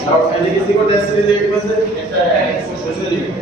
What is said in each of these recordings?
Doubt है किसी को टेस्ट रिलेटेड में से? Question related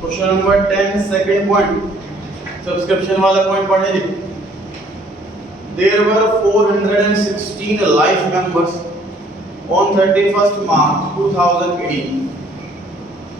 question number 10 second point subscription वाला पॉइंट पढ़ने लीजिए। There were 416 life members on 31st March 2018.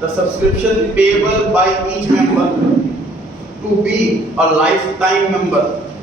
The subscription payable by each member to be a lifetime member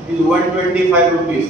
is 125 rupees.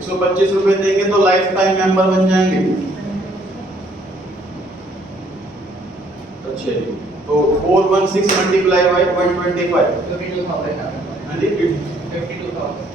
125 रुपए देंगे तो लाइफ टाइम मेंबर बन जाएंगे। अच्छा तो 416 मल्टीप्लाई बाय 125 52,000 हाँ जी 52,000।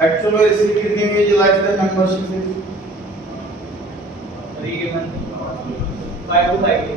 एक्चुअल में रिसीव कितनी हुई है लाइफ टाइम मेंबरशिप है? 5 to 5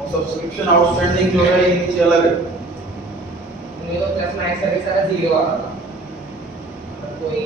और सब्सक्रिप्शन आउटस्टैंडिंग जो है ये नीचे अलग है। इनमें तो प्लस माइनस सभी सारा जीरो आ रहा था कोई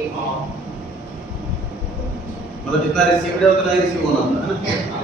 मतलब जितना रिसीव्ड है उतना ही रिसीव होना था है ना।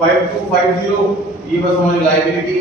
5250 ये बस हमारी लायबिलिटी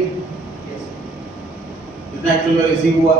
जितना एक्चुअल में रिसीव हुआ।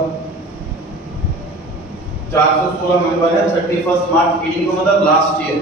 416 मेंबर है 31 मार्च 18 को मतलब लास्ट ईयर।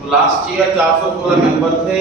तो लास्ट ईयर 416 मेंबर थे,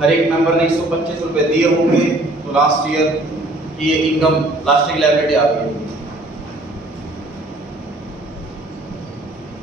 हर एक मेंबर ने 125 रुपए दिए होंगे, तो लास्ट ईयर की ये इनकम लास्ट ईयर की लायबिलिटी आ गई।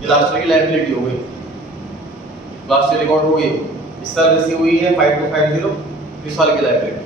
ये लास्ट ईयर की लायबिलिटी हो गई, लास्ट ईयर रिकॉर्ड हो गई। इस साल रिसीव हुई है 5250 इस साल की लायबिलिटी।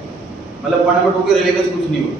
मतलब पॉइंट नंबर 2 के रिलेवेंस कुछ नहीं हुई।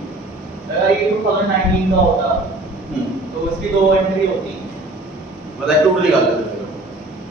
अगर ये 2019 का होता तो उसकी 2 एंट्री होती, मतलब टोटल निकाल लेते थे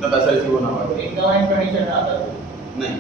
तो पैसा रिसीव होना पड़ता। इनकम एंड एक्सपेंडिचर आता नहीं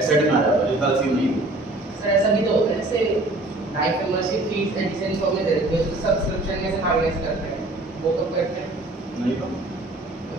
एसेट में आ जाता जितना रिसीव नहीं हुआ। सर ऐसा भी तो होता है जैसे life membership fees admission form में दे देते हैं तो सब्सक्रिप्शन में से माइनस करते हैं वो कब करते हैं? नहीं तो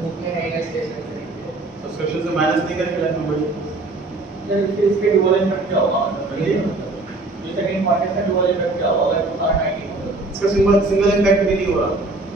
बुक में है ना स्टेशन से सब्सक्रिप्शन से माइनस नहीं करेंगे लाइफ मेंबरशिप। जब फीस के डुअल इफेक्ट क्या होगा? ये सेकंड पार्ट का डुअल इफेक्ट क्या होगा 2019 में? इसका सिंगल इम्पैक्ट भी नहीं हो रहा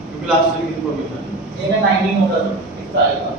क्योंकि लास्ट ईयर की इंफॉर्मेशन ये 19 होगा तो इस साल का।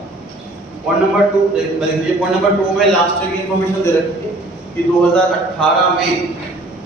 पॉइंट नंबर 2 देखिए, पॉइंट नंबर 2 में लास्ट ईयर की इंफॉर्मेशन दे रखी है कि 2018 में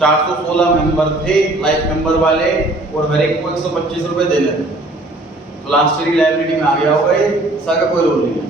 416 मेंबर थे लाइफ मेंबर वाले और हर एक को 125 रुपए देने थे। तो लास्ट ईयर की लायबिलिटी में आ गया होगा ये, इस साल का कोई रोल नहीं है।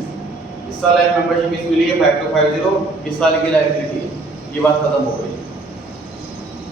इस साल लाइफ मेंबरशिप फीस मिली है 5250, इस साल की लायबिलिटी है, ये बात खत्म हो गई।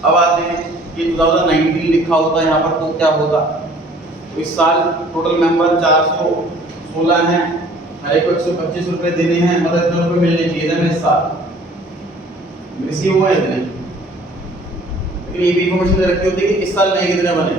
अब आते हैं कि 2019 लिखा होता है यहाँ पर तो क्या होता। तो इस साल टोटल मेंबर 416 हैं, हर एक को 125 रुपए देने हैं, मतलब इतने रुपए मिलने चाहिए थे इस साल रिसीव हुए इतने। लेकिन ये भी इंफॉर्मेशन दे रखी होती है कि इस साल नहीं कितने बने,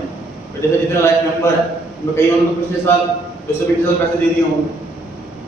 तो जैसे जितने लाइफ मेंबर है उनमें कई उन्होंने तो पिछले साल जैसे पिछले साल पैसे दे दिए होंगे,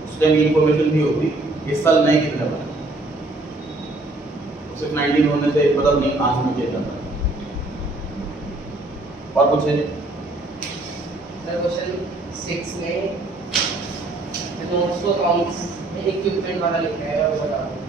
उस टाइम की इंफॉर्मेशन भी होती इस साल नहीं कितने बने। तो सिर्फ 19 होने से मतलब नहीं आज में किया जाता। और कुछ है सर क्वेश्चन 6 में नोट्स को अकाउंट्स में इक्विपमेंट वाला लिखा है वो बता दो।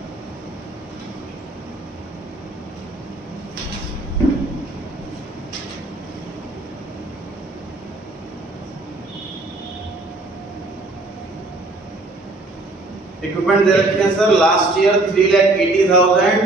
इक्विपमेंट दे रखे हैं sir. Last year 3,80,000,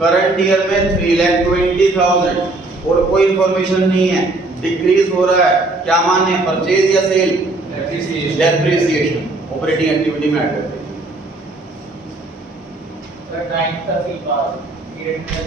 current year में 3,20,000 और कोई इंफॉर्मेशन नहीं है, डिक्रीज हो रहा है। क्या माने, परचेज या सेल? डेप्रिसिएशन ऑपरेटिंग एक्टिविटी में ऐड करते हैं। सर टाइम का सी पास पीरियड में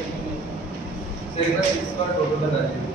सर का 6 का टोटल बता दीजिए।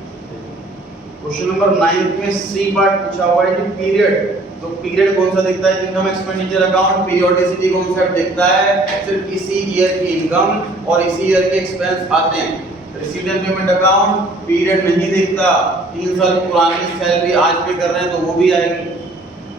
क्वेश्चन नंबर 9 में सी पार्ट पूछा हुआ है कि पीरियड, तो पीरियड कौन सा दिखता है? Income expenditure account. Periodicity concept दिखता है, सिर्फ इसी ईयर की इनकम और इसी ईयर के एक्सपेंस आते हैं। Received and payment account period नहीं दिखता, 3 साल पुरानी सैलरी आज पे कर रहे हैं तो वो भी आएगी।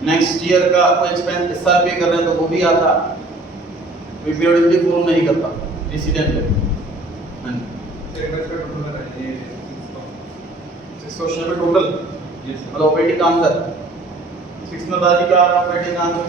नेक्स्ट ईयर का कोई एक्सपेंस इस साल पे कर रहे हैं तो वो भी आता। पीरियोडिसिटी फॉलो नहीं करता। डिसीडेंट है। हाँ जी, सर एक बार इसका टोटल बताइए 6 क्वेश्चन पे टोटल यस सर मतलब ऑपरेटिंग आंसर 6 में दादी का ऑपरेटिंग आंसर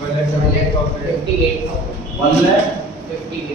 1,78,000 58,000 1 लाख 58,000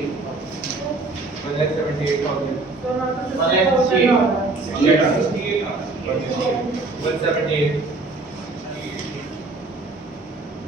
178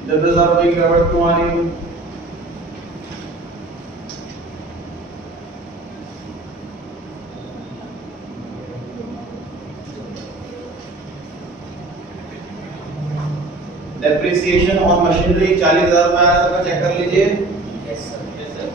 10,000 रुपए की गड़बड़ क्यों आ रही है? डेप्रिसिएशन ऑन मशीनरी 40,000 रुपए आ रहा है, चेक कर लीजिए। Yes sir yes sir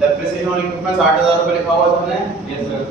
depreciation on equipment 60,000 रुपए लिखा हुआ है सबने। यस सर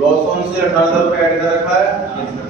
लॉस ऑन से 18,000 रुपए ऐड कर रखा है। यस सर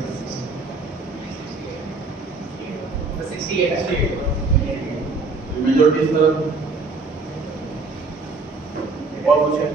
68 है मेजॉरिटी इस तरफ और कुछ है?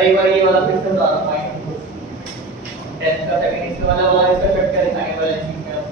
एक बार ये वाला फिर से बता रहा पॉइंट 10 का सेकंड इसके वाला इसका कट कर दिखाएंगे बैलेंस शीट में अब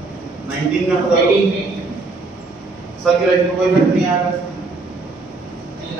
19 में पता 18 में सर की राइट में कोई इफेक्ट नहीं आया।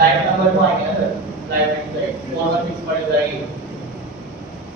लाइफ नंबर को आएंगे ना सर लाइफ एक्सपेक्ट 116 पड़ जाएगी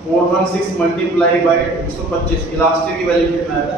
416 मल्टीप्लाई बाय 125 लास्ट ईयर की वैल्यू शीट में आया था।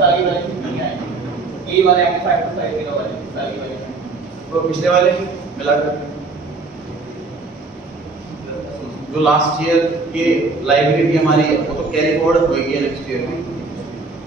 सारी बैलेंस शीट नहीं आएगी ये वाला एक्टिव 5 to 5 किलो वाले सारी बैलेंस तो पिछले वाले मिलाकर जो लास्ट ईयर की लाइबिलिटी हमारी है वो तो कैरी फॉरवर्ड होगी नेक्स्ट ईयर में।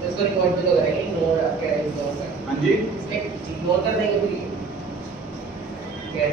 इसको रिकॉर्ड भी तो करेंगे इग्नोर क्या है इग्नोर कर हाँ जी, इसमें इग्नोर कर देंगे फिर क्या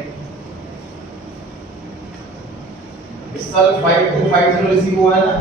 इस साल 5250 रिसीव हुआ है ना,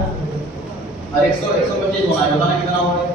और 125 होना है, बताना कितना हुआ है?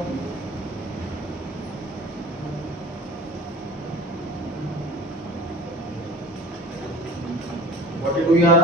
What do you यार?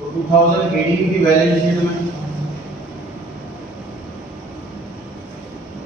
तो 2018 की बैलेंस शीट में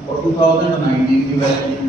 और 2019 की बैलेंस शीट में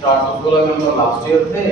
चार सौ 16 मेंबर लास्ट ईयर थे।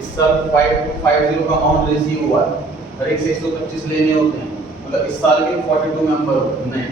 इस साल 5250 का अमाउंट रिसीव हुआ है, हर एक से 125 लेने होते हैं, मतलब इस साल के 42 मेंबर नए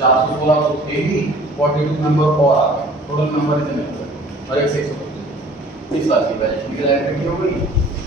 416 तो थे ही, 42 मेंबर और आ गए, टोटल मेंबर इतने हो गए, हर एक से 125। इस साल की बैलेंस शीट की लायबिलिटी हो गई,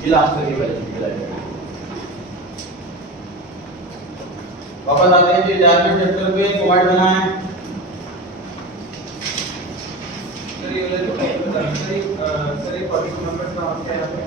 ये लास्ट ईयर की बैलेंस शीट की लायबिलिटी। वापस आते हैं जी रिटायरमेंट चैप्टर पे, फॉर्मेट बनाएं। सर ये वाला जो बताइए सर ये 42 नंबर का आपका यहाँ पे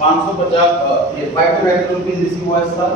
550 ये 550 रुपीस रिसीव हुआ इस साल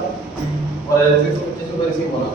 और 125 रुपए रिसीव होना,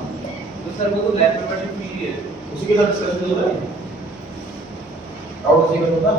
तो सर वो तो लैब मेंबरशिप फी है उसी के साथ डिस्कस कर रहे हैं। डाउट उसी का होता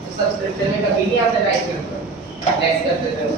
तो सब्सक्रिप्शन में कभी नहीं आता लाइक करते नेक्स्ट कर देते हैं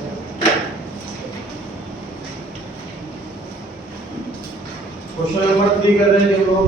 क्वेश्चन नंबर 3 कर रहे हैं जो लोग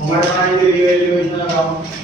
हमारे बनाएंगे revaluation account.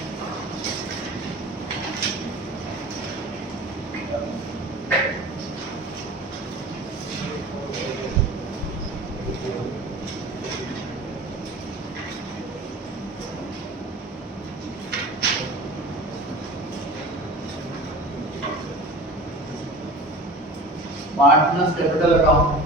Partners capital account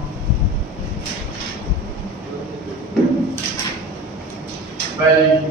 balance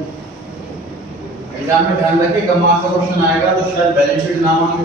exam में ध्यान रखिए, कम मार्क्स का क्वेश्चन आएगा तो शायद बैलेंस शीट ना मांगे,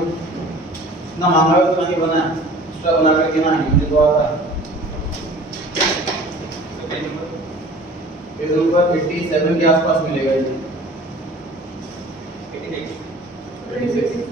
ना मांगा हो तो नहीं बना, एक्स्ट्रा बना करके ना आएंगे, मुझे तो आता है। पेज नंबर 87 के आसपास मिलेगा ये 86।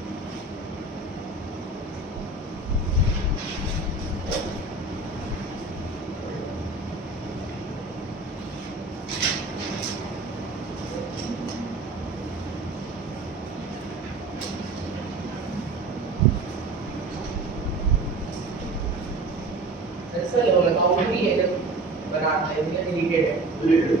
इसलिए डिलीटेड है Related.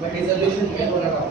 बट रिजोल्यूशन में होना काम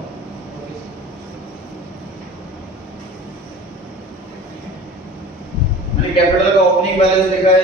मैंने कैपिटल का ओपनिंग बैलेंस लिखा है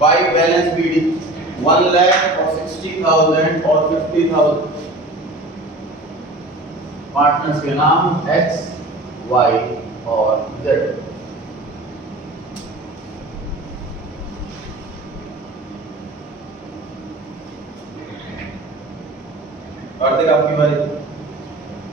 बाई बैलेंस बीडी 1 लाख और 60,000 और 50,000 पार्टनर्स के नाम X, Y और Z। कार्तिक आपकी बारी।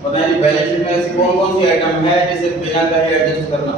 बताएं जी बैलेंस शीट में ऐसी कौन कौन सी आइटम है जिसे बिना कहे एडजस्ट करना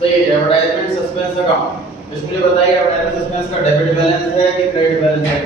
सही है। एडवर्टाइजमेंट सस्पेंस अकाउंट, इसमें बताइए एडवर्टाइजमेंट सस्पेंस का डेबिट बैलेंस है कि क्रेडिट बैलेंस है?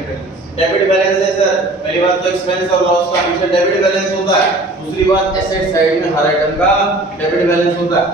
डेबिट बैलेंस है सर। पहली बात तो एक्सपेंस और लॉस का हमेशा डेबिट बैलेंस होता है। दूसरी बात एसेट साइड में हर आइटम का डेबिट बैलेंस होता है।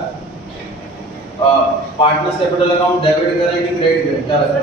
पार्टनर्स कैपिटल अकाउंट डेबिट करें कि क्रेडिट करें? क्या लगता है?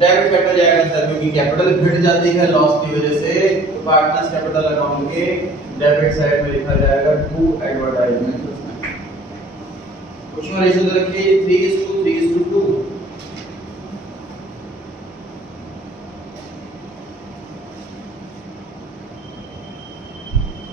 डेबिट साइड में जाएगा सर, क्योंकि कैपिटल घट जाती है लॉस की वजह से, तो पार्टनर्स कैपिटल अकाउंट के डेबिट साइड में लिखा जाएगा टू एडवर्टाइजमेंट। कुछ और रेशियो तो रखिए 3:2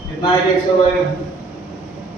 कितना है 100 बाय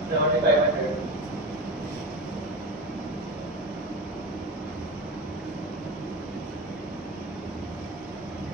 7500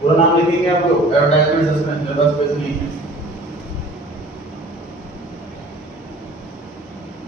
पूरा नाम लिखेंगे आप लोग एडवर्टाइजमेंट सस्पेंस में, बस कुछ नहीं है।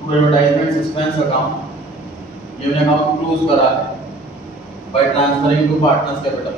एडवर्टाइजमेंट सस्पेंस अकाउंट ये मैंने अकाउंट क्लोज करा है by transferring to partners capital.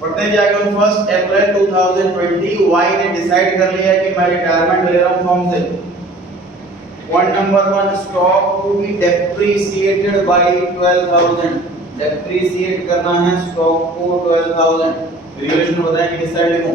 पढ़ते हैं जाके 1 अप्रैल 2020 वाई ने डिसाइड कर लिया कि मैं रिटायरमेंट ले रहा हूं फॉर्म से। Point number 1 stock to be depreciated by 12,000। Depreciate करना है स्टॉक को 12,000। रिलेशन बताएं किस साइड लिखूं?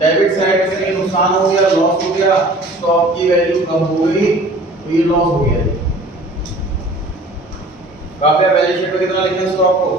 डेबिट साइड से ये नुकसान हो गया, लॉस हो गया, स्टॉक की वैल्यू कम हो गई तो ये लॉस हो गया। काफी बैलेंस शीट में कितना लिखें स्टॉक को?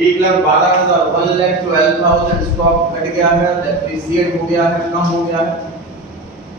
एक लाख 12,000 1,12,000 स्टॉक घट गया है, डेप्रिसिएट हो गया है, कम हो गया है,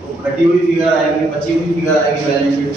तो घटी हुई फिगर आएगी, बची हुई फिगर आएगी बैलेंस शीट।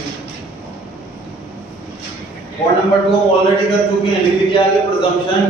पॉइंट नंबर 2 हम ऑलरेडी कर चुके हैं, लिख लीजिए आगे प्रिजम्पशन।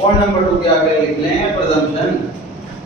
पॉइंट नंबर 2 के आगे लिख लें प्रिजम्पशन,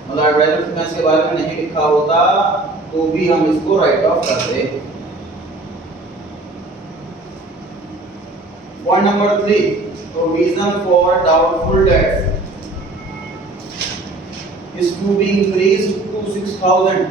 मतलब एडवर्टाइजमेंट के बारे में नहीं लिखा होता तो भी हम इसको राइट ऑफ करते। Point number 3 provision for doubtful debts is to be increased to 6,000।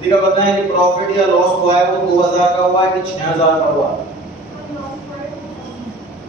देखा बताएं कि प्रॉफिट या लॉस हुआ है वो 2,000 का हुआ है कि 6,000 का हुआ है?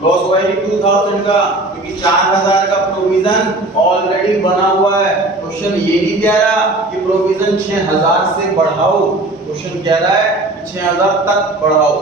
लॉस हुआ है कि 2,000 का, क्योंकि 4,000 का प्रोविजन ऑलरेडी बना हुआ है। क्वेश्चन ये नहीं कह रहा कि प्रोविजन 6,000 से बढ़ाओ, क्वेश्चन कह रहा है 6,000 तक बढ़ाओ।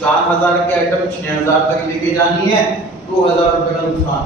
4,000 के आइटम 6,000 तक लेके जानी है, 2,000 रुपए का नुकसान।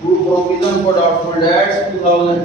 Group provision for doubtful debts 2,000।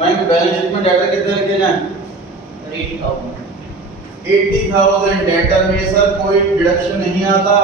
मैं बैलेंस शीट में डेटर कितने लिखे जाएं? 80,000 डेटर में सर कोई डिडक्शन नहीं आता,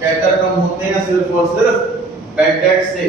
डेटर कम होते हैं सिर्फ और सिर्फ बैड डेट से।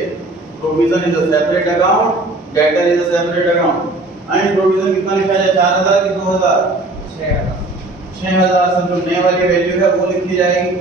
Provision is a separate account, debtor is a separate account. And provision कितना लिखा जाए? 4,000 कि 2,000? 6,000 से जो नए वाली वैल्यू है वो लिखी जाएगी।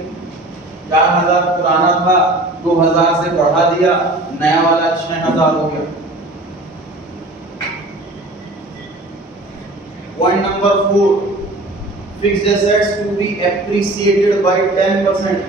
4,000 पुराना था, 2,000 से बढ़ा दिया, नया वाला 6,000 हो गया। Point number 4 fixed assets to be appreciated by 10%।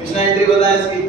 पिछला एंट्री बताएं इसकी।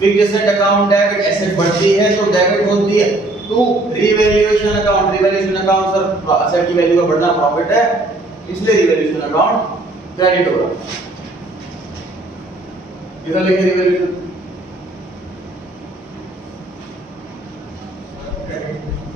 Fixed asset account debit, asset बढ़ती है तो डेबिट होती है। To revaluation account, revaluation account sir asset की वैल्यू का बढ़ना प्रॉफिट है, इसलिए रिवैल्यूएशन अकाउंट क्रेडिट होगा। किधर लिखे रिवैल्यूएशन?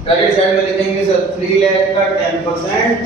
क्रेडिट साइड में लिखेंगे सर 3 लाख का 10%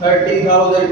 30,000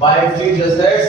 बाय फिक्स्ड एसेट्स।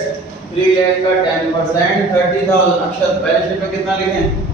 3 लाख का 10% 30,000। अक्षर बैलेंस शीट में कितना लिखें?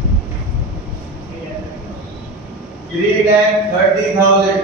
3,30,000,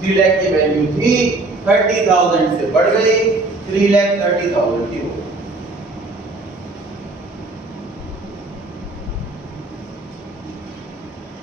3 लाख की वैल्यू थी, 30,000 से बढ़ गई, 3,30,000 की हो गई।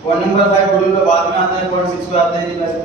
पॉइंट नंबर 5 वीडियो पे बाद में आते हैं, पॉइंट 6 पे आते हैं। पहले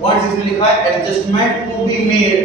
पॉइंट 6 में लिखा है adjustment to be made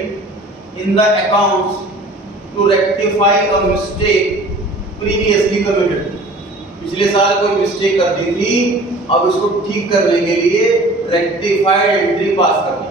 in the accounts to rectify a mistake previously committed. पिछले साल कोई मिस्टेक कर दी थी, अब इसको ठीक करने के लिए रेक्टिफाइड एंट्री पास करनी।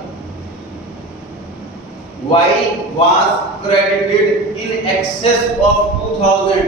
Y was credited in excess of 2,000।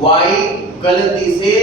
Y गलती से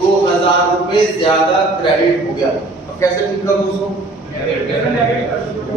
2,000 रुपए ज्यादा क्रेडिट हो गया। अब कैसे ठीक करूं उसको?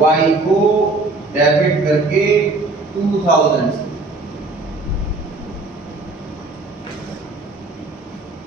Y को डेबिट करके 2,000 से।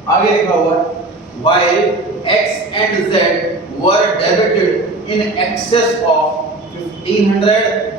आगे लिखा हुआ है while X and Z were debited in excess of 1,500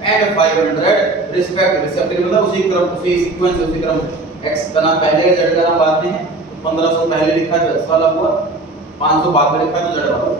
and 500 respectively, मतलब उसी क्रम, उसी सीक्वेंस, उसी क्रम से X का नाम पहले है, Z का नाम बाद में है। 1500 पहले लिखा है तो X वाला हुआ, 500 बाद में लिखा है तो Z वाला हुआ।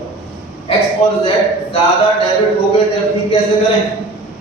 X और Z ज्यादा डेबिट हो गए तो ठीक कैसे करें?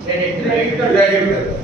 क्रेडिट करें।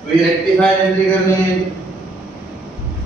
तो ये रेक्टिफाइड एंट्री करनी है।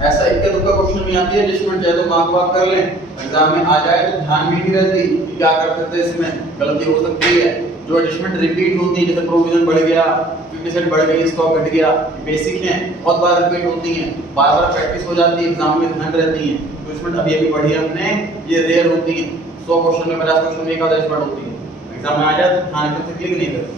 ऐसा इक्का दुक्का क्वेश्चन नहीं आती है, एडजस्टमेंट चाहे तो मार्क वाक कर लें, एग्जाम में आ जाए तो ध्यान में नहीं रहती कि क्या कर सकते हैं, इसमें गलती हो सकती है। जो एडजस्टमेंट रिपीट होती है, जैसे प्रोविजन बढ़ गया, फिटनेस बढ़ गई, स्टॉक घट गया, बेसिक है, बहुत बार रिपीट होती हैं, बार-बार प्रैक्टिस हो जाती है, एग्जाम में ध्यान रहती है। तो इसमें अभी पढ़ी हमने, ये रेयर होती है। 100 क्वेश्चन में 50 क्वेश्चन में एक आधा एडजस्टमेंट होती है। एग्जाम में आ जाए तो ध्यान से क्लिक नहीं करती।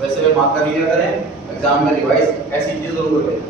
वैसे में मार्क कर लिया करें, एग्जाम में रिवाइज ऐसी चीजें जरूर करें।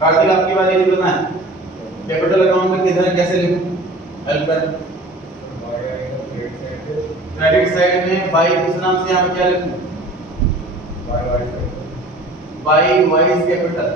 कार्तिक आपकी बात ये लिखना है, कैपिटल अकाउंट में किधर कैसे लिखूं? हेल्प कर। क्रेडिट साइड में बाई किस नाम से यहां पे क्या लिखूं? By wise capital.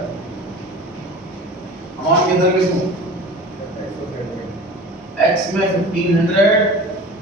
अमाउंट किधर लिखूं? X में 1,500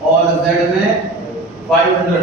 और Z में 500।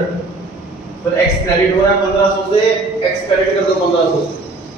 फिर X क्रेडिट हो रहा है 1500 से, X क्रेडिट कर दो 1500 से।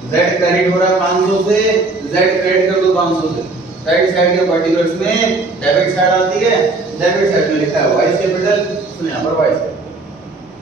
Z क्रेडिट हो रहा है 500 से, Z क्रेडिट कर दो 500 से। राइट साइड के पार्टिकुलर्स में डेबिट साइड आती है, डेबिट साइड में लिखा है वाइज कैपिटल, सुनिए यहां पर वाइज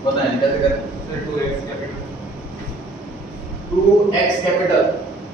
बताएं कैसे करें। 2x कैपिटल 2x कैपिटल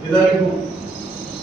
इधर लिखूं,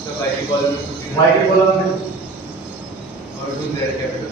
सब y के कॉलम में y के कॉलम में, और 2z capital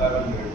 500।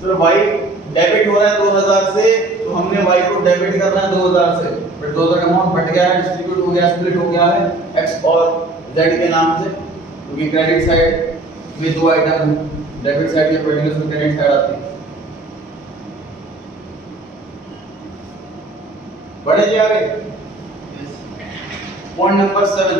Sir y debit हो रहा है 2000 से, तो हमने y को डेबिट करना है 2000 से, फिर 2000 का अमाउंट बढ़ गया है, डिस्ट्रीब्यूट हो गया, स्प्लिट हो गया है x और z के नाम से, क्योंकि क्रेडिट साइड में दो आइटम है, डेबिट साइड के पर्टिकुलर्स में क्रेडिट साइड आती है। बढ़े जी आगे। पॉइंट नंबर 7,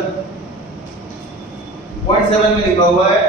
पॉइंट 7 में लिखा हुआ है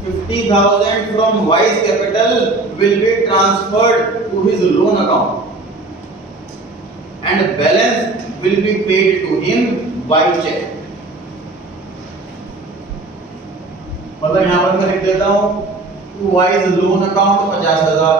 50,000 from Y's capital will be transferred to his loan account and balance will be paid to him by check। मतलब यहाँ पर मैं लिख देता हूँ to Y's loan account 50,000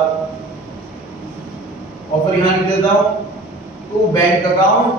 और फिर यहाँ लिख देता हूँ to बैंक अकाउंट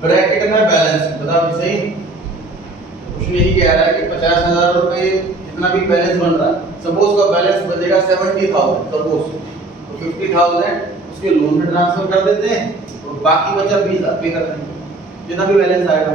ब्रैकेट में बैलेंस। बताओ सही, कुछ यही कह रहा है कि 50,000 रुपए जितना भी बैलेंस बन रहा है, सपोज का बैलेंस बचेगा 70,000, सपोज तो 50,000 उसके लोन में ट्रांसफर कर देते हैं और बाकी बचा 20,000 पे कर देंगे, जितना भी बैलेंस आएगा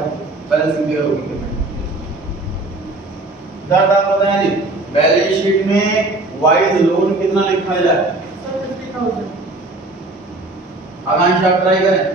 बैलेंस क्लियर होगी पेमेंट। ज़्यादा बताएं जी, बैलेंस शीट में वाइज लोन कितना लिखा जाए? 50,000। आकांक्ष आप ट्राई करें।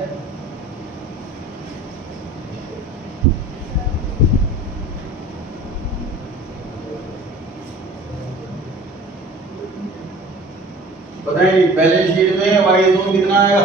बताइए बैलेंस शीट में वाइज लोन कितना आएगा?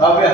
अब क्या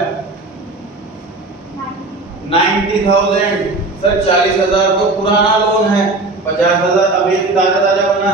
90,000। सर 40,000 तो पुराना लोन है, 50,000 अभी ताजा ताजा बना,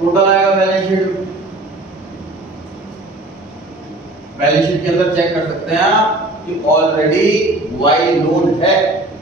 टोटल आएगा बैलेंस शीट में। बैलेंस शीट के अंदर चेक कर सकते हैं आप कि ऑलरेडी वाई लोन है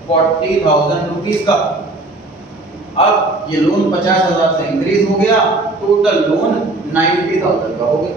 40,000 रुपीस का। अब ये लोन 50,000 से इंक्रीज हो गया, टोटल लोन 90,000 का हो गया।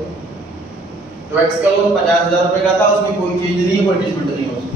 तो एक्स का लोन 50,000 रुपए का था, उसमें कोई चेंज नहीं है, कोई एडजस्टमेंट नहीं है उसमें।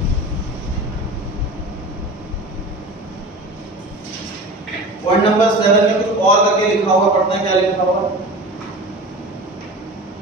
पॉइंट नंबर 7 में कुछ और करके लिखा होगा, पढ़ते हैं क्या लिखा होगा।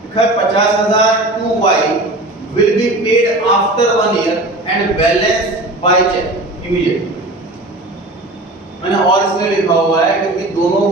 लिखा है 50,000 to Y will be paid after 1 year and balance by check immediately। मैंने और इसलिए लिखा हुआ है क्योंकि दोनों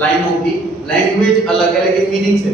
लाइनों की लैंग्वेज अलग है लेकिन मीनिंग से।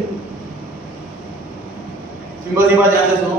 सिंपल सी बात ध्यान से सुनो,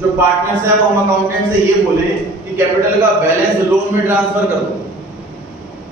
जो पार्टनर्स है वो हम अकाउंटेंट से ये बोले कि कैपिटल का बैलेंस लोन में ट्रांसफर कर दो,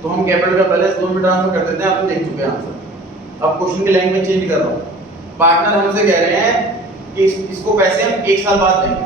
तो हम कैपिटल का बैलेंस लोन में ट्रांसफर कर देते हैं। आप देख चुके हैं आंसर। अब क्वेश्चन की लैंग्वेज चेंज कर रहा हूं। पार्टनर हमसे कह रहे हैं कि इसको पैसे हम 1 साल बाद देंगे,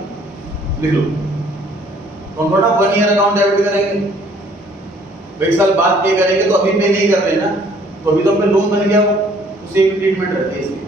लिख लो। तो हम थोड़ा 1 ईयर अकाउंट डेबिट करेंगे, 1 साल बाद पे करेंगे, तो अभी पे नहीं कर रहे ना, तो अभी तो हमें लोन बन गया, वो सेम ट्रीटमेंट रहती है इसकी।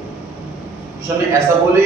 क्वेश्चन में ऐसा बोले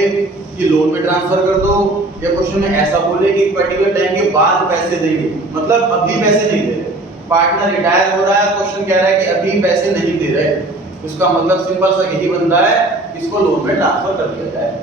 कि लोन में ट्रांसफर कर दो, या क्वेश्चन में ऐसा बोले कि पर्टिकुलर टाइम के बाद पैसे देंगे, मतलब अभी पैसे नहीं दे रहे। पार्टनर रिटायर हो रहा है, क्वेश्चन कह रहा है कि अभी पैसे नहीं दे रहे, उसका मतलब सिंपल सा यही बनता है, इसको लोन में ट्रांसफर कर दिया जाए।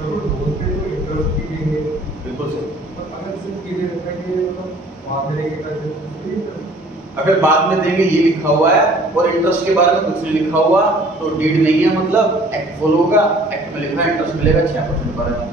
लोन पे तो इंटरेस्ट भी देंगे, बिल्कुल सही। अगर सिर्फ ये रहता है कि वहाँ पे देंगे पैसे, अगर बाद में देंगे ये लिखा हुआ है और इंटरेस्ट के बारे में कुछ नहीं लिखा हुआ, तो डीड नहीं है, मतलब एक्ट फॉलो होगा। एक्ट में लिखा है इंटरेस्ट मिलेगा 6% पर annum।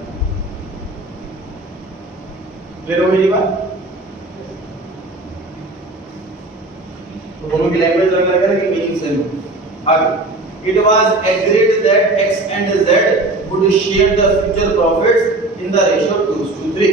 क्लियर हो मेरी बात? तो दोनों की लैंग्वेज अलग अलग है लेकिन मीनिंग सेम है। आगे, it was agreed that x and z would share the future profits in the ratio 2:3।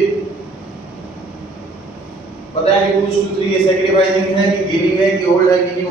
पता है कि 2:3 ये सैक्रिफाइसिंग है कि गेनिंग है कि ओल्ड है कि न्यू?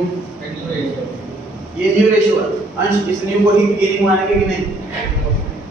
ये न्यू रेशियो है। अंश इस न्यू को ही गेनिंग मानेंगे कि नहीं?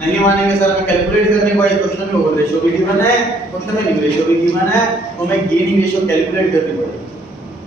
नहीं मानेंगे सर, हमें कैलकुलेट करनी पड़ेगी। क्वेश्चन में ओल्ड रेशियो भी गिवन है, क्वेश्चन में न्यू रेशियो भी गिवन है, तो हमें गेनिंग रेशियो कैलकुलेट करनी पड़ेगी।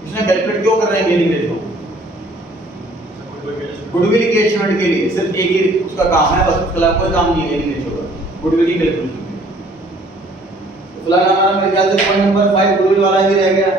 इसमें कैलकुलेट क्यों कर रहे हैं गेनिंग रेशियो? गुडविल के एस्टीमेट के लिए, सिर्फ एक ही उसका काम है, बस उसके अलावा कोई काम नहीं है गेनिंग रेशियो का, गुडविल की कैलकुलेशन। तो फिलहाल हमारा मेरे ख्याल से पॉइंट नंबर 5 गुडविल वाला ही रह गया,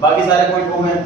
बाकी सारे पॉइंट हो गए।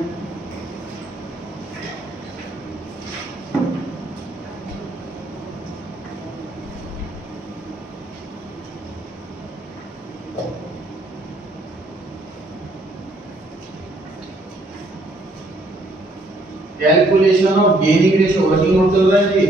Calculation of gaining ratio working note चल रहा है जी।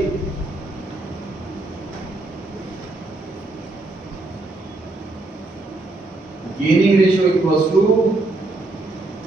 Gaining ratio equals to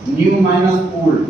new minus old.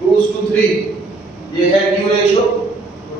टूस टू 3 ये है न्यू रेशियो,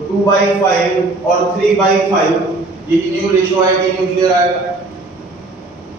2/5 और 3/5 ये न्यू रेशियो आएगी, न्यू क्लियर आएगा।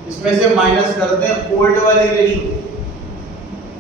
इसमें से माइनस करते हैं ओल्ड वाली रेशियो।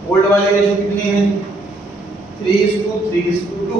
ओल्ड वाली रेशियो कितनी है? 3:3:2,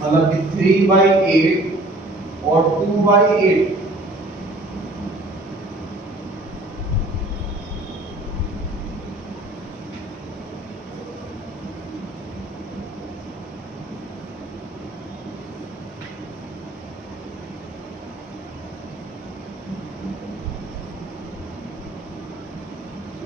मतलब कि 3/8 और 2/8।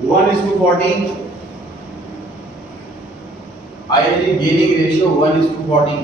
One is to 14. आएगी गेनिंग रेशियो 1:14।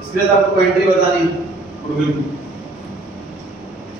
इसलिए तो आपको एंट्री बतानी गुडविल की,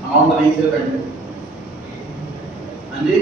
अमाउंट नहीं सिर्फ एंट्री। हाँ जी,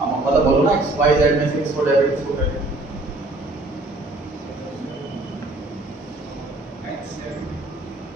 आप मतलब बोलो ना एक्स वाई जेड में से किसको डेबिट किसको credit.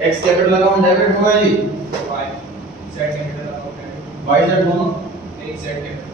X capital account debit हुआ जी, Y Z capital account debit, Y Z दोनों, नहीं Z capital,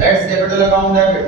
Z capital account debit,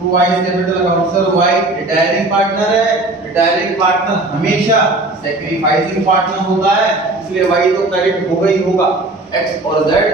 to Y capital account. Sir Y retiring partner है, रिटायरिंग पार्टनर हमेशा सैक्रिफाइसिंग पार्टनर होता है, इसलिए वाई तो क्रेडिट होगा ही होगा। एक्स और जेड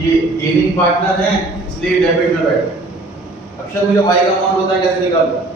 ये गेनिंग पार्टनर हैं, इसलिए डेबिट में बैठे। अक्षर मुझे वाई का अमाउंट होता है कैसे निकालूं?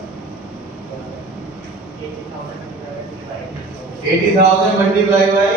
80,000 मल्टीप्लाई बाय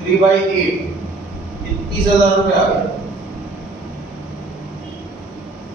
3/8 ये 30,000 रुपए आ गए।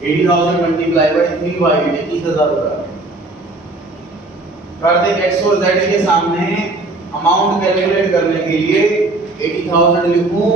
80,000 मल्टीप्लाई बाय 3/8 ये 30,000 रुपए आ गए। कर दे x और z के सामने अमाउंट कैलकुलेट करने के लिए 80,000 लिखूं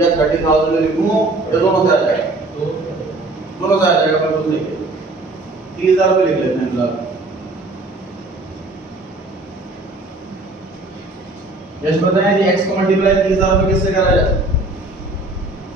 या 30,000 लिखूं या दोनों से आ जाएगा? दोनों से आ जाएगा पर कुछ नहीं 30,000 रुपए लिख लेते हैं फिलहाल। यश बताएं जी x को मल्टीप्लाई 30,000 रुपए किससे करा जाए?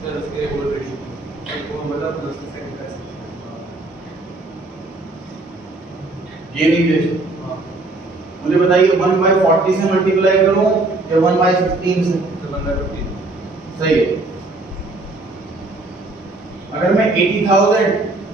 सर उसके बोल रही वो मतलब प्लस से कर सकते गेनिंग रेशियो मुझे बताइए 1/40 से मल्टीप्लाई करूं या 1/15 से? तो बंदा 50 सही है। अगर मैं 80,000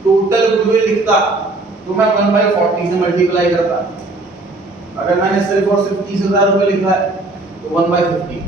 टोटल गुडविल लिखता तो मैं 1/40 से मल्टीप्लाई करता। अगर मैंने सिर्फ और सिर्फ 30,000 रुपए लिखा है तो 1/50।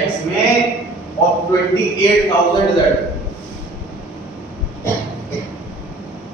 x में और 28,000 z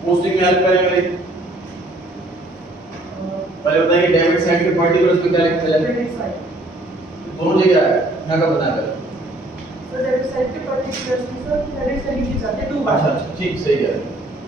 पोस्टिंग में हेल्प करेंगे। पहले बताइए डेबिट साइड के पर्टिकुलर्स पे क्या लिखते हैं? Credit side. दोनों जगह है ना का बता कर। सर डेबिट साइड के पर्टिकुलर्स में सर क्रेडिट से लिखी जाती है 2 अच्छा अच्छा ठीक सही है।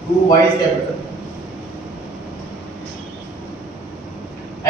2y कैपिटल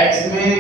x में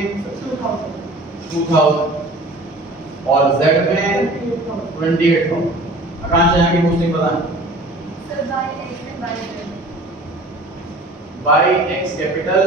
2,000 और z में 28,000। आकांक्षा यहाँ की पोस्टिंग बताएं। Sir by X and by Z by x capital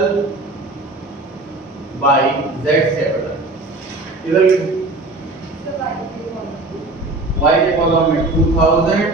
by z capital इधर सर बाय के कॉलम y के कॉलम में 2,000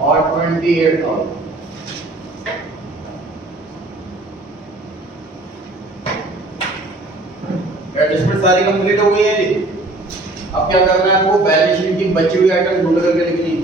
और 28,000। एडजस्टमेंट सारी कंप्लीट हो गई है जी। अब क्या करना है आपको? बैलेंस शीट की बची हुई आइटम ढूंढ करके लिखनी है।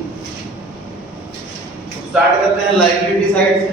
स्टार्ट करते हैं लायबिलिटी साइड से।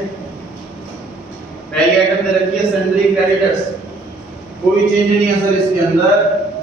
पहली आइटम दे रखी है सन्ड्री क्रेडिटर्स, कोई चेंज नहीं है सर इसके अंदर,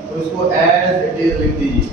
तो इसको एज इट इज लिख दीजिए।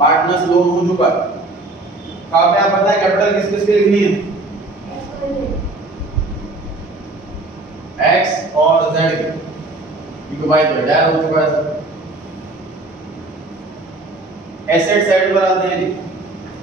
पार्टनर्स लोन हो चुका है। कहां पे आप पता है कैपिटल किस किस की लिखनी है? x और z की डिवाइड हो चुका है सर। एसेट साइड पर आते हैं जी।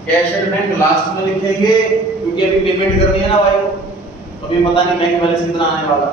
कैश एट बैंक लास्ट में लिखेंगे क्योंकि अभी पेमेंट करनी है ना भाई को, तो अभी पता नहीं बैंक बैलेंस कितना आने वाला।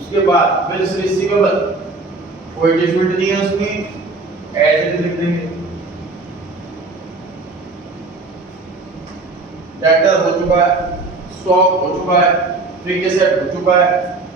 उसके बाद बिल्स रिसीवेबल, कोई एडजस्टमेंट नहीं है उसमें, एज इट इज लिख देंगे। डेटर हो चुका है, स्टॉक हो चुका है, फिक्स्ड एसेट हो चुका है,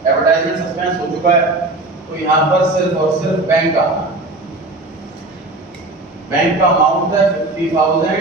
एडवर्टाइजमेंट सस्पेंस हो चुका है, तो यहां पर सिर्फ और सिर्फ बैंक का अमाउंट है 50,000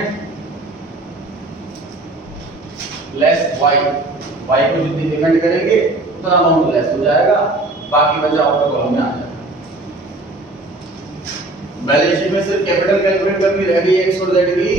लेस y को जितनी पेमेंट करेंगे उतना अमाउंट लेस हो जाएगा, बाकी बचा आउटर कॉलम में आ जाएगा। बैलेंस शीट में सिर्फ कैपिटल कैलकुलेट करनी रह गई x और z की,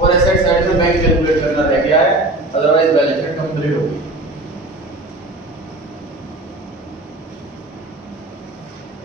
और एसेट साइड में बैंक कैलकुलेट करना रह गया है, अदरवाइज बैलेंस शीट कंप्लीट हो गई।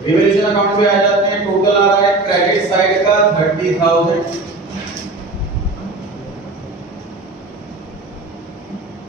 रिवैल्यूएशन अकाउंट पे आ जाते हैं। टोटल आ रहा है क्रेडिट साइड का 30,000,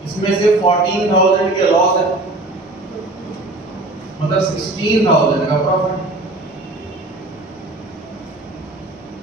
इसमें से 14,000 के लॉस है, मतलब 16,000 का प्रॉफिट।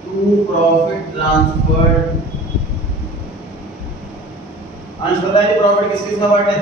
To profit transferred. अंश बताइए प्रॉफिट किस किस का पार्ट है?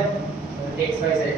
X Y Z.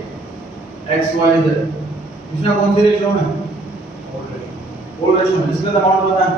X Y Z. इसमें कौन सी रेशियो में? ओल्ड रेशियो में। इसका अमाउंट बताएं।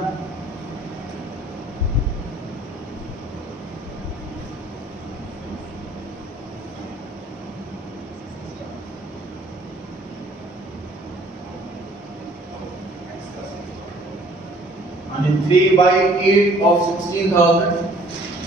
यानी 3/8 of 16,000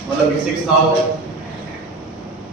मतलब 6,000।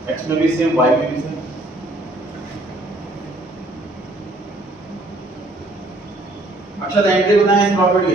x में भी सेम, y में भी सेम। अच्छा तो एंट्री बताएं इस प्रॉफिट की।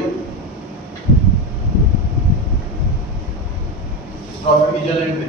प्रॉफिट की जर्नल एंट्री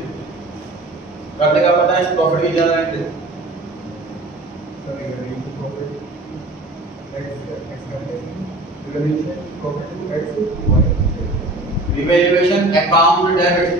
कर देगा, पता है इस प्रॉफिट की journal entry revaluation account debit,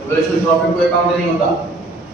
revaluation profit कोई अकाउंट नहीं होता,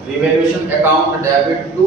revaluation account debit to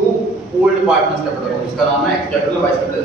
old partners capital, इसका नाम है X capital Y capital.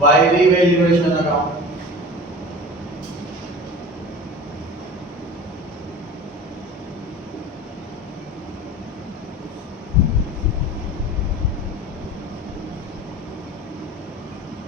By revaluation account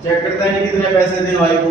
check करते हैं कि कितने पैसे दें भाई को,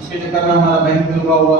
इसके चक्कर में हमारा बैंक भी रुका हुआ।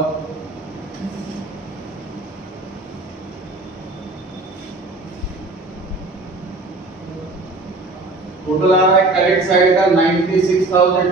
टोटल आ रहा है क्रेडिट साइड का 96,000,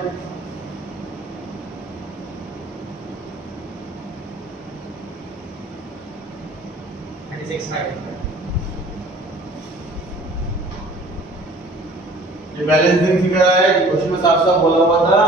ये बैलेंसिंग फिगर है। क्वेश्चन में साफ साफ बोला हुआ था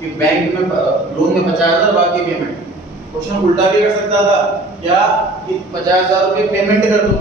कि बैंक में लोन में 50,000 बाकी पेमेंट। क्वेश्चन उल्टा भी कर सकता था क्या कि 50,000 रुपए पेमेंट कर दो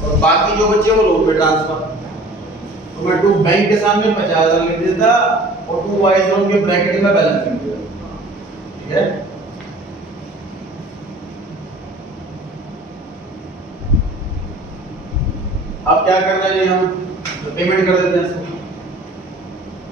और बाकी जो बचे वो लोन पे ट्रांसफर, तो मैं टू बैंक के सामने 50,000 लिख देता और टू वाइज लोन के ब्रैकेट में बैलेंसिंग फिगर, ठीक है। अब क्या करना है, हम पेमेंट कर देते हैं।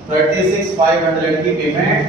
36,500 की पेमेंट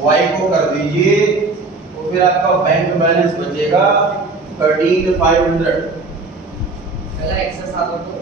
वाई को कर दीजिए, तो फिर आपका बैंक बैलेंस बचेगा 13,500। अगर एक्सेस आता तो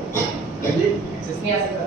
जी एक्सेस नहीं आ सकता,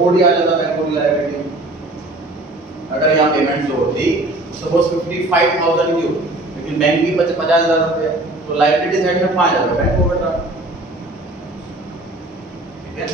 ओडी आ जाता बैंक को लायबिलिटी। अगर यहाँ पेमेंट जो होती सपोज 55,000 की होती, लेकिन बैंक की 50,000 रुपए, तो लायबिलिटी साइड में 5,000 बैंक को बचा, ठीक है।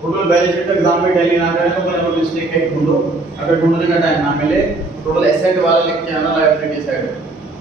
टोटल बैलेंस शीट एग्जाम में टैली ना करें तो कोई मिस्टेक है ढूंढो, अगर ढूंढने का टाइम ना मिले टोटल एसेट वाला लिख के आना लायबिलिटी साइड,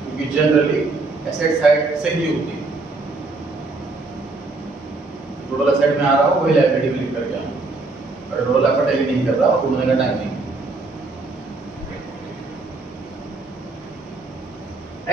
क्योंकि जनरली एसेट साइड से ही होती है। टोटल एसेट में आ रहा हो वही लायबिलिटी में लिख करके आना, अगर टोटल एफर्ट टैली नहीं कर रहा ढूंढने का टाइम नहीं।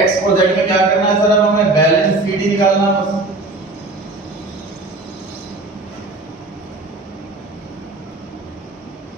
एक्स और जेड में क्या करना है सर, अब हमें बैलेंस सीडी निकालना बस।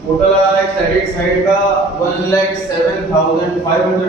टोटल आ रहा है क्रेडिट साइड का 1,07,500,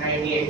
98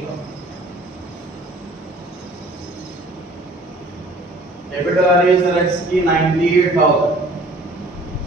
कैपिटल आ रही है सर एक्स की 98,000।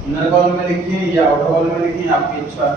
इनर कॉलम में लिखिए या आउटर कॉलम में लिखिए, आपकी इच्छा है।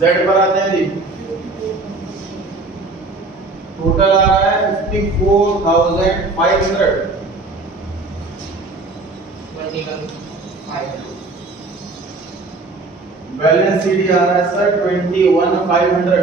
जेड पर आते हैं जी, टोटल आ रहा है 54,500, 21,500 बैलेंस सीडी आ रहा है सर 21,500।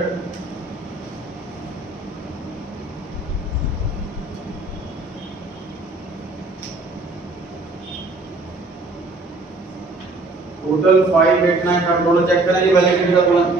टोटल 589। अब दोनों चेक करें ये बैलेंस शीट का तुरंत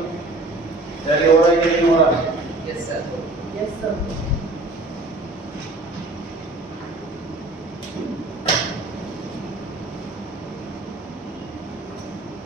टैली हो रहा है कि नहीं हो रहा है। Yes sir. Yes, sir.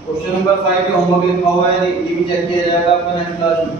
Question number 5 पे होमवर्क लिखा हुआ है, ये भी चेक किया जाएगा आपका नेक्स्ट क्लास में।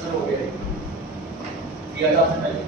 सर हो गया किया था आपने पहले।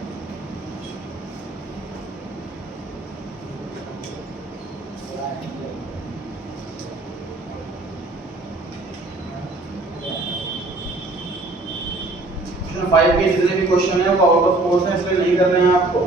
क्वेश्चन 5 के जितने भी क्वेश्चन है वो आउट ऑफ कोर्स है, इसलिए नहीं कर रहे हैं आपको,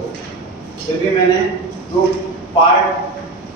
फिर भी मैंने जो पार्ट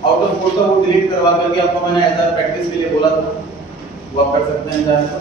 आउट ऑफ कोर्स था वो डिलीट करवा करके आपको मैंने एज अ प्रैक्टिस के लिए बोला था, वो आप कर सकते हैं चाहे तो।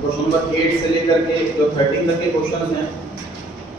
क्वेश्चन नंबर 8 से लेकर के जो 13 तक के क्वेश्चंस हैं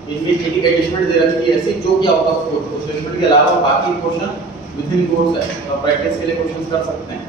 इनमें एक एडजस्टमेंट दे रखी है ऐसी जो कि आउट ऑफ कोर्स, उस एडजस्टमेंट के अलावा बाकी पोर्शन विद इन कोर्स है, तो प्रैक्टिस के लिए क्वेश्चंस कर सकते हैं।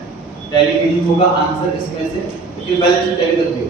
टैली नहीं होगा आंसर इसमें से, लेकिन पहले से टैली कर दियो।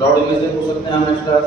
डाउट इनमें से पूछ सकते हैं हम नेक्स्ट क्लास।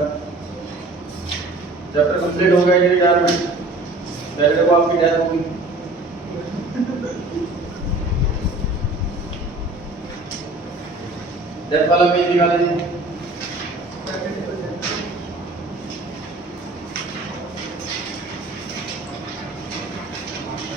चैप्टर कंप्लीट हो गया ये रिटायरमेंट, पहले को आपकी डेथ होगी। डेथ वाला पेज निकाल लीजिए।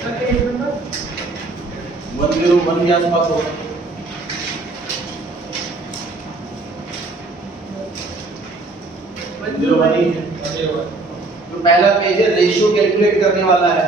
सर पेज नंबर 101 के आसपास होगा। जीरो वन ही है। जो पहला पेज है रेशियो कैलकुलेट करने वाला है,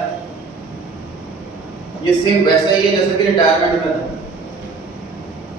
ये सेम वैसा ही है जैसा कि रिटायरमेंट में था।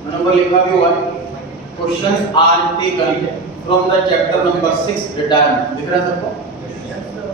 मैंने ऊपर लिखा भी हुआ है, questions are taken from the chapter number 6 retirement. दिख रहा है सबको?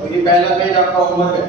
तो ये पहला पेज आपका होमवर्क है,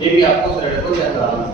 ये भी आपको सैटरडे को चेक कराना है।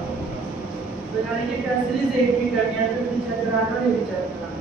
तो यानी कि क्या सीरीज एक भी करनी है तो चेक कराना है, ये चेक कराना।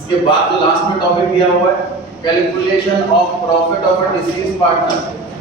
इसके बाद जो लास्ट में टॉपिक दिया हुआ है calculation of profit of a disease partner,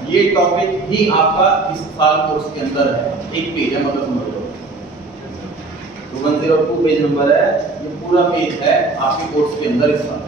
ये टॉपिक ही आपका इस साल कोर्स के अंदर है। एक पेज है, मतलब समझ लो 102 पेज नंबर है, ये पूरा पेज है आपके कोर्स के अंदर इस साल।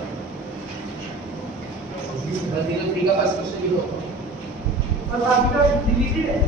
103 का फर्स्ट क्वेश्चन ये होगा। और बाकी का डिलीटेड है।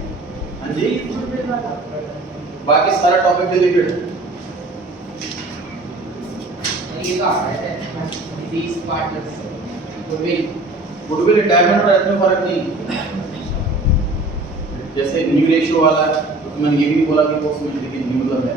हाँ जी, पेज वाला बाकी सारा टॉपिक डिलीटेड है। ये तो आता है disease partners goodwill. Goodwill retirement और डेथ में फर्क नहीं। जैसे न्यू रेशियो वाला है, तो मैंने ये भी बोला कि कोर्स में, लेकिन न्यू मतलब है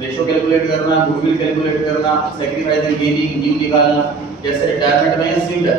रेशियो कैलकुलेट करना, गुडविल कैलकुलेट करना, सैक्रिफाइसिंग गेनिंग न्यू निकालना, जैसे रिटायरमेंट में ये सेम है।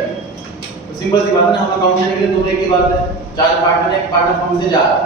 तो सिंपल सी बात है ना, हम अकाउंट देने के लिए दोनों की बात है। चार पार्टनर, एक पार्टनर फर्म से जा रहा है,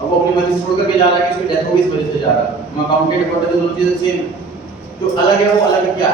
अब वो अपनी मर्जी से छोड़ करके जा रहा है कि उसकी डेथ हो गई, इस वजह से जा रहा है। हम अकाउंटेंट अकाउंटेंट दोनों चीजें सेम है। जो अलग है वो अलग है क्या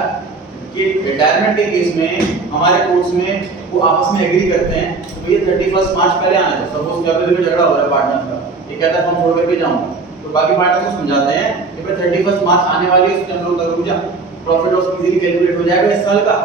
कि रिटायरमेंट के केस में हमारे कोर्स में वो आपस में एग्री करते हैं तो ये 31 मार्च पहले आना है। सपोज क्या पहले झगड़ा हो रहा है पार्टनर्स का, ये कहता है हम छोड़ करके जाऊंगा, तो बाकी पार्टनर्स को समझाते हैं कि भाई 31 मार्च आने वाली है, उसके हम लोग तक रुक जा, प्रॉफिट लॉस इजीली कैलकुलेट हो जाएगा इस साल का,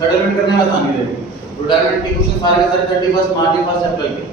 सेटलमेंट करने में आसानी रहेगी। रिटायरमेंट के क्वेश्चन सारे के सारे 31 मार्च या 1 अप्रैल के,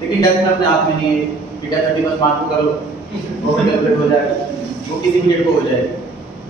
लेकिन डेथ में अपने हाथ में नहीं है कि डेथ 31 मार्च को कर लो, प्रॉफिट कैलकुलेट हो जाएगा, वो किसी भी डेट को हो जाएगा।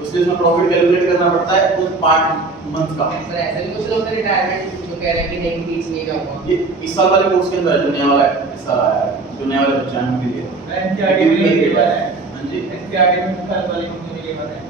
उसके इसमें प्रॉफिट कैलकुलेट करना पड़ता है उस पार्ट मंथ का। सर ऐसा भी कुछ होता है रिटायरमेंट जो कह रहे हैं कि नहीं बीच नहीं जाऊंगा। ये इस साल वाले कोर्स के अंदर जो नया वाला इस साल आया है, जो नया वाले बच्चे हैं उनके लिए एनसीईआरटी में ये बात है। हाँ जी, एनसीईआरटी में कल वाली कंपनी के बात है।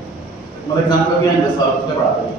मतलब एग्जाम का भी 10 साल उसमें पढ़ाते हैं।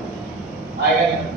आएगा नहीं।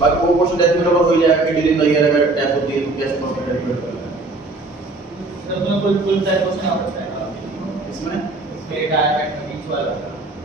बाकी वो क्वेश्चन डेथ में कवर हो जाएगा कि ड्यूरिंग द ईयर अगर डेथ होती है तो कैसे प्रॉफिट कैलकुलेट करना है। तो उसमें कुल टाइप क्वेश्चन आ सकता है इसमें इसके रिटायरमेंट में बीच वाला,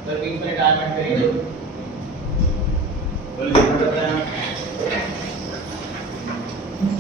तो बीच में रिटायरमेंट करेंगे बोलिए करते हैं।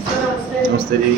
सर नमस्ते। नमस्ते जी।